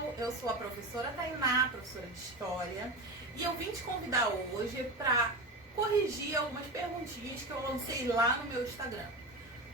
pessoal, eu sou a professora Tainá, professora de História, e eu vim te convidar hoje para corrigir algumas perguntinhas que eu lancei lá no meu Instagram.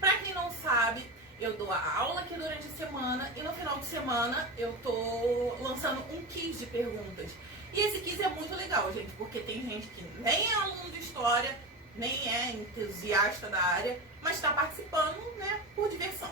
Para quem não sabe, eu dou a aula aqui durante a semana e no final de semana eu tô lançando um quiz de perguntas. E esse quiz é muito legal, gente, porque tem gente que nem é aluno de História, nem é entusiasta da área, mas está participando, né, por diversão.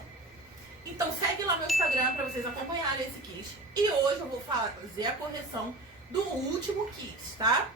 Então segue lá meu Instagram para vocês acompanharem esse quiz. E hoje eu vou fazer a correção do último quiz, tá?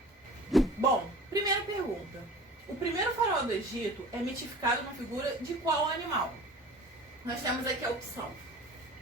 Bom, primeira pergunta. O primeiro faraó do Egito é mitificado na figura de qual animal? Nós temos aqui a opção: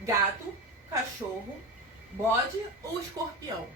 gato, cachorro, bode ou escorpião.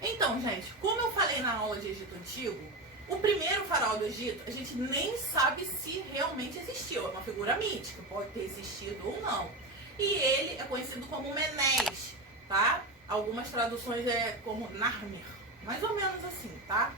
Então, gente, como eu falei na aula de Egito Antigo, o primeiro faraó do Egito, a gente nem sabe se realmente existiu. É uma figura mítica, pode ter existido ou não. E ele é conhecido como Menés, tá? Algumas traduções é como Narmer, mais ou menos assim, tá?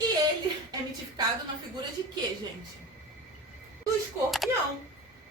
E ele é mitificado na figura de quê, gente? Do escorpião.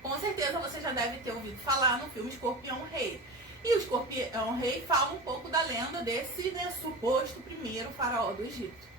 Com certeza você já deve ter ouvido falar no filme Escorpião Rei. E o Escorpião Rei fala um pouco da lenda desse, né, suposto primeiro faraó do Egito.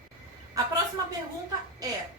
A próxima pergunta é: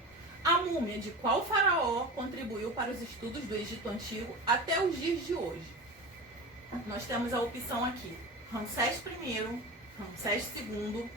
a múmia de qual faraó contribuiu para os estudos do Egito Antigo até os dias de hoje? Nós temos a opção aqui: Ramsés I, Ramsés II,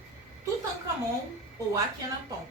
Tutankhamon ou Akhenaton.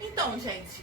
Então, gente,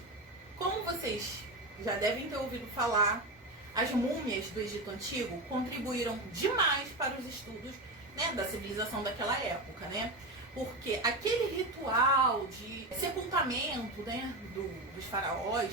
como vocês já devem ter ouvido falar, as múmias do Egito Antigo contribuíram demais para os estudos, né, da civilização daquela época, né? Porque aquele ritual de sepultamento, né, dos faraós,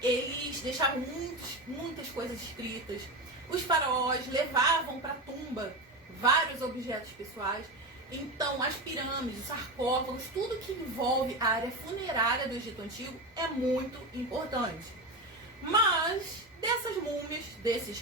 eles deixavam muitas coisas escritas. Os faraós levavam para a tumba vários objetos pessoais. Então, as pirâmides, os sarcófagos, tudo que envolve a área funerária do Egito Antigo é muito importante. Mas dessas múmias, desses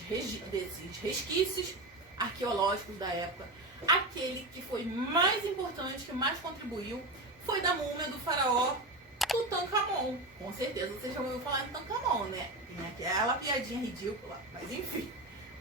resquícios arqueológicos da época, aquele que foi mais importante, que mais contribuiu, foi da múmia do faraó Tutankhamon. Com certeza você já ouviu falar em Tutankhamon, né? Tem aquela piadinha ridícula, mas enfim.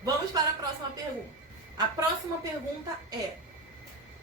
Vamos para a próxima pergunta. A próxima pergunta é: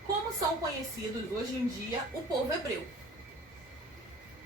como são conhecidos hoje em dia o povo hebreu?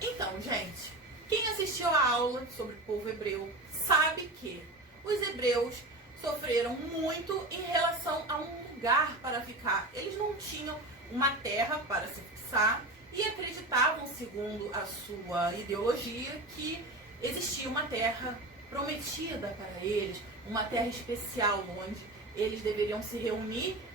Então, gente, quem assistiu a aula sobre o povo hebreu sabe que os hebreus sofreram muito em relação a um lugar para ficar. Eles não tinham uma terra para se fixar e acreditavam, segundo a sua ideologia, que existia uma terra prometida para eles, uma terra especial onde eles deveriam se reunir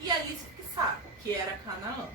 e ali se fixar, que era Canaã.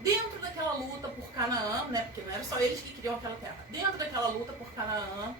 Dentro daquela luta por Canaã, né, porque não era só eles que queriam aquela terra, dentro daquela luta por Canaã,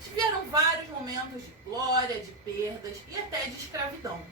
tiveram vários momentos de glória, de perdas e até de escravidão.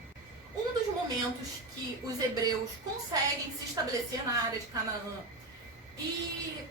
Um dos momentos que os hebreus conseguem se estabelecer na área de Canaã e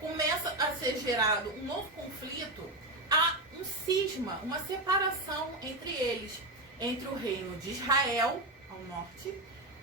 começa a ser gerado um novo conflito, há um cisma, uma separação entre eles, entre o reino de Israel, ao norte,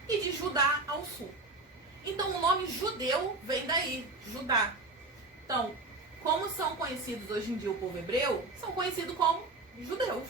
e de Judá, ao sul. Então o nome judeu vem daí, Judá. Então, como são conhecidos hoje em dia o povo hebreu? São conhecidos como judeus.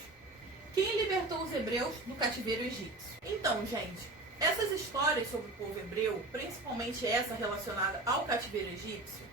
Quem libertou os hebreus do cativeiro egípcio? Então, gente, essas histórias sobre o povo hebreu, principalmente essa relacionada ao cativeiro egípcio,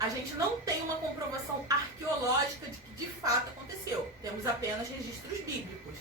a gente não tem uma comprovação arqueológica de que de fato aconteceu. Temos apenas registros bíblicos.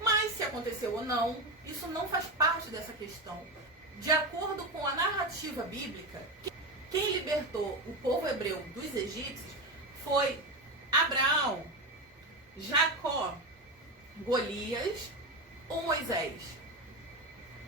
Mas se aconteceu ou não, isso não faz parte dessa questão. De acordo com a narrativa bíblica, quem libertou o povo hebreu dos egípcios foi Abraão, Jacó, Golias ou Moisés?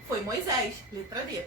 Foi Moisés, letra D.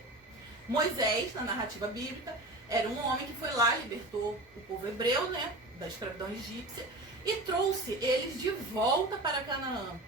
Moisés, na narrativa bíblica, era um homem que foi lá, libertou o povo hebreu, né, da escravidão egípcia e trouxe eles de volta para Canaã.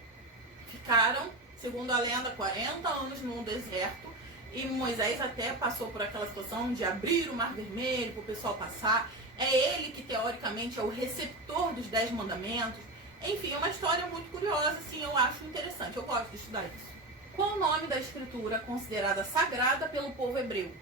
Ficaram, segundo a lenda, 40 anos no deserto. E Moisés até passou por aquela situação de abrir o Mar Vermelho para o pessoal passar. É ele que, teoricamente, é o receptor dos 10 mandamentos. Enfim, é uma história muito curiosa, assim, eu acho interessante. Eu gosto de estudar isso. Qual o nome da escritura considerada sagrada pelo povo hebreu?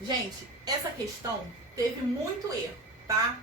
Gente, essa questão teve muito erro, tá?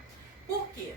Por quê?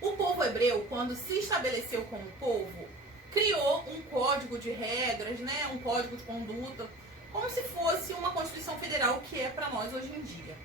O povo hebreu, quando se estabeleceu como povo, criou um código de regras, né, um código de conduta, como se fosse uma Constituição Federal que é para nós hoje em dia.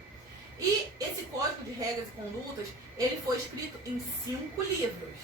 E esse código de regras e condutas, ele foi escrito em 5 livros,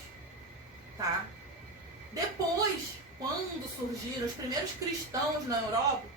tá? Depois, quando surgiram os primeiros cristãos na Europa,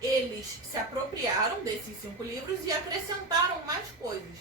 eles se apropriaram desses 5 livros e acrescentaram mais coisas.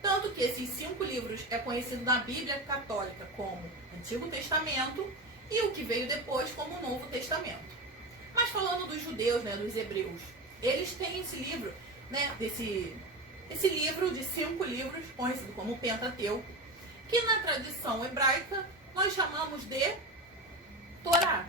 Tanto que esses 5 livros é conhecido na Bíblia Católica como Antigo Testamento e o que veio depois como Novo Testamento. Mas falando dos judeus, né, dos hebreus, eles têm esse livro, né, esse livro de 5 livros, conhecido como Pentateuco, que na tradição hebraica nós chamamos de Torá.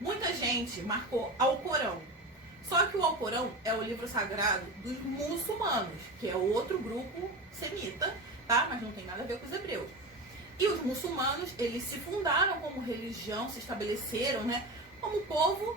Muita gente marcou Alcorão. Só que o Alcorão é o livro sagrado dos muçulmanos, que é outro grupo semita, tá? Mas não tem nada a ver com os hebreus. E os muçulmanos, eles se fundaram como religião, se estabeleceram, né, como povo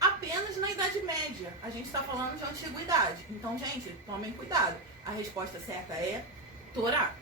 apenas na Idade Média. A gente está falando de antiguidade. Então, gente, tomem cuidado. A resposta certa é Torá.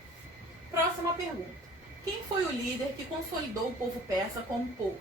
Próxima pergunta. Quem foi o líder que consolidou o povo persa como povo?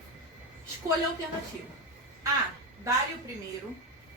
Escolha a alternativa. A. Dário I.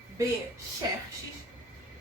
B. Xerxes.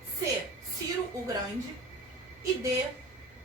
C. Ciro o Grande. E D.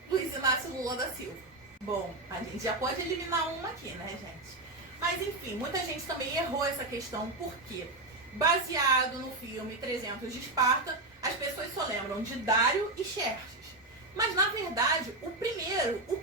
Luiz Inácio Lula da Silva. Bom, a gente já pode eliminar uma aqui, né, gente? Mas, enfim, muita gente também errou essa questão. Por quê? Baseado no filme 300 de Esparta, as pessoas só lembram de Dário e Xerxes. Mas, na verdade, o primeiro, o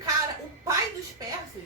pai dos persas,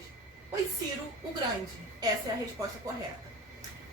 foi Ciro o Grande. Essa é a resposta correta.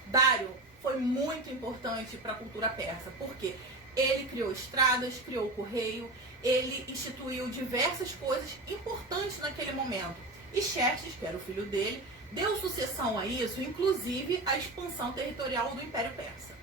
Dário foi muito importante para a cultura persa, porque ele criou estradas, criou o correio, ele instituiu diversas coisas importantes naquele momento. E Xerxes, que era o filho dele, deu sucessão a isso, inclusive a expansão territorial do Império Persa.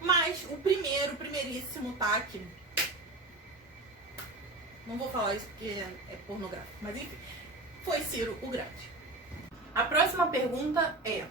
Mas o primeiríssimo tá aqui. Não vou falar isso porque é pornográfico, mas enfim, foi Ciro o Grande. A próxima pergunta é: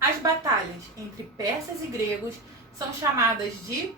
as batalhas entre persas e gregos são chamadas de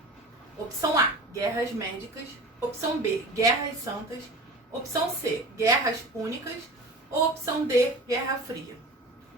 opção A, guerras médicas, opção B, guerras santas, opção C, guerras púnicas ou opção D, Guerra Fria.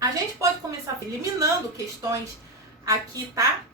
A gente pode começar eliminando questões aqui, tá?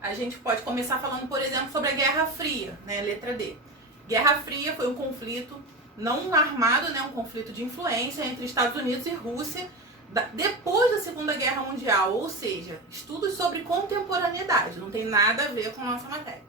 A gente pode começar falando, por exemplo, sobre a Guerra Fria, né? Letra D. Guerra Fria foi um conflito não armado, né? Um conflito de influência entre Estados Unidos e Rússia depois da Segunda Guerra Mundial, ou seja, estudos sobre contemporaneidade, não tem nada a ver com a nossa matéria.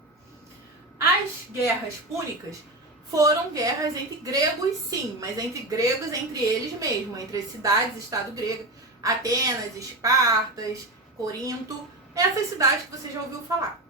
As guerras púnicas foram guerras entre gregos, sim, mas entre gregos, entre eles mesmos, entre as cidades, Estado grego, Atenas, Espartas, Corinto, essas cidades que você já ouviu falar.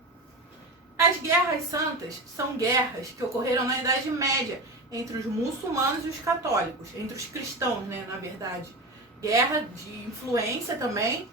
As guerras santas são guerras que ocorreram na Idade Média entre os muçulmanos e os católicos, entre os cristãos, né, na verdade. Guerra de influência também,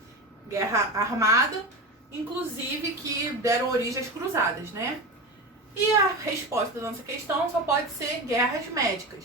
guerra armada, inclusive que deram origem às cruzadas, né? E a resposta da nossa questão só pode ser guerras médicas.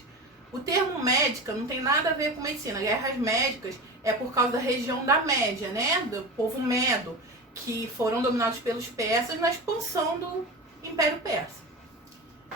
O termo médica não tem nada a ver com medicina. Guerras médicas é por causa da região da Média, né? Do povo medo, que foram dominados pelos persas na expansão do Império Persa.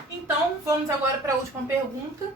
Então, vamos agora para a última pergunta.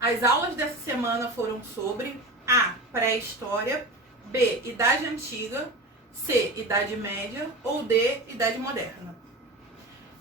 As aulas dessa semana foram sobre A, pré-história, B, Idade Antiga, C, Idade Média ou D, Idade Moderna.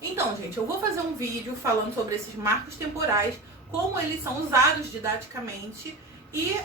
Então, gente, eu vou fazer um vídeo falando sobre esses marcos temporais, como eles são usados didaticamente e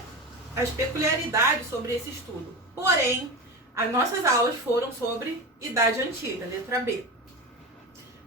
as peculiaridades sobre esse estudo. Porém, as nossas aulas foram sobre Idade Antiga, letra B.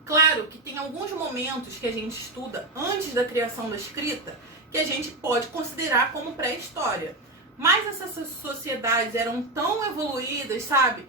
Claro que tem alguns momentos que a gente estuda antes da criação da escrita que a gente pode considerar como pré-história. Mas essas sociedades eram tão evoluídas, sabe?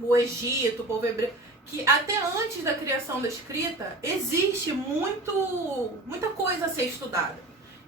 O Egito, o povo hebreu, que até antes da criação da escrita existe muita coisa a ser estudada.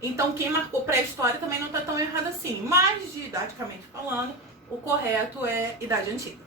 Então quem marcou pré-história também não está tão errado assim. Mas, didaticamente falando, o correto é Idade Antiga.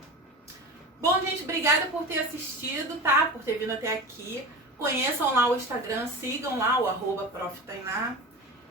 Bom, gente, obrigada por ter assistido, tá? Por ter vindo até aqui. Conheçam lá o Instagram, sigam lá o @proftainá.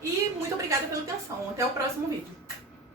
E muito obrigada pela atenção. Até o próximo vídeo.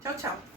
Tchau, tchau.